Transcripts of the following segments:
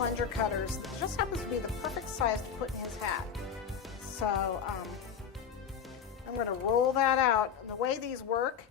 plunger cutters. It just happens to be the perfect size to put in his hat. So I'm going to roll that out. And the way these work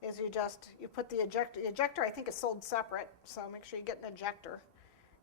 is you put the ejector. The ejector I think is sold separate, so make sure you get an ejector.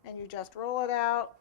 And you just roll it out,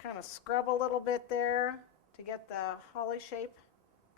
kind of scrub a little bit there to get the holly shape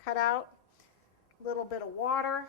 cut out. A little bit of water.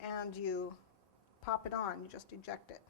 And you pop it on. You just eject it.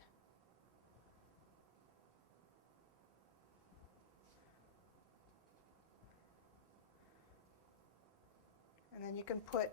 And then you can put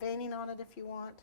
veining on it if you want,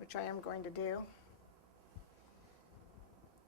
which I am going to do. I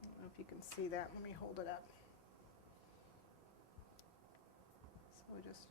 don't know if you can see that. Let me hold it up. So we just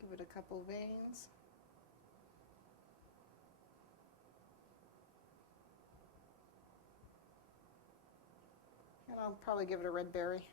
give it a couple veins. And I'll probably give it a red berry.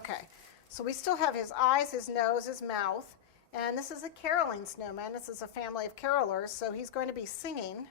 Okay, so we still have his eyes, his nose, his mouth, and this is a caroling snowman. This is a family of carolers, so he's going to be singing.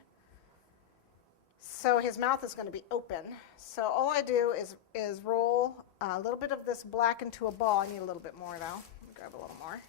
So his mouth is going to be open. So all I do is roll a little bit of this black into a ball. I need a little bit more though. Let me grab a little more.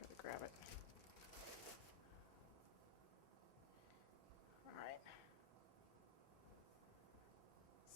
Gotta grab it.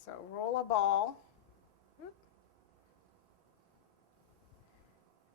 So roll a ball,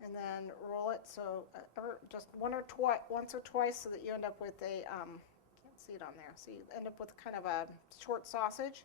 and then roll it so just once or twice so that you end up with a, can't see it on there, so you end up with kind of a short sausage,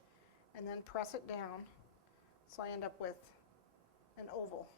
and then press it down so I end up with an oval.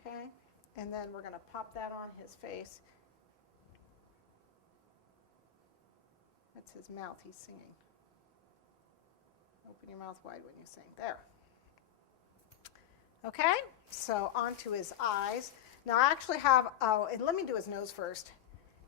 Okay, and then we're going to pop that on his face. That's his mouth, he's singing. Open your mouth wide when you sing. There. Okay, so onto his eyes. Now I actually have, and let me do his nose first.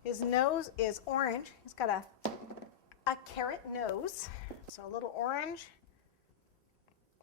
His nose is orange. He's got a carrot nose. So a little orange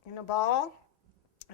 in a ball,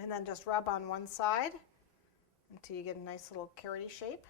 and then just rub on one side until you get a nice little carroty shape.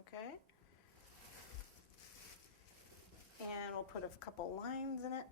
Okay. And we'll put a couple lines in it.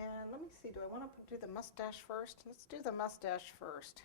And let me see, do I want to do the mustache first? Let's do the mustache first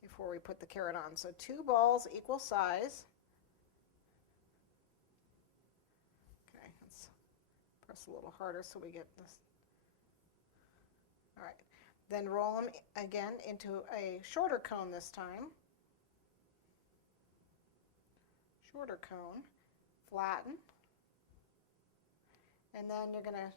before we put the carrot on. So 2 balls equal size. Okay, let's press a little harder so we get this. All right, then roll them again into a shorter cone this time. Shorter cone, flatten, and then you're going to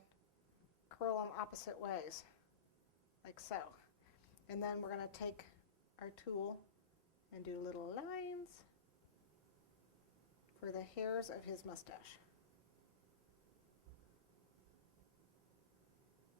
curl them opposite ways, like so. And then we're going to take our tool and do little lines for the hairs of his mustache.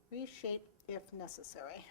Reshape if necessary.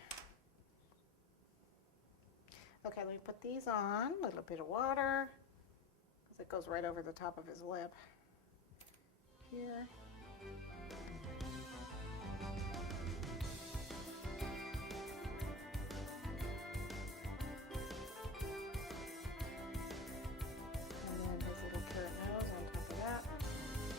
Okay, let me put these on, a little bit of water, because it goes right over the top of his lip. Here.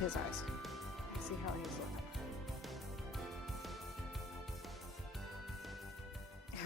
His eyes. See how he's looking.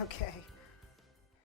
Okay,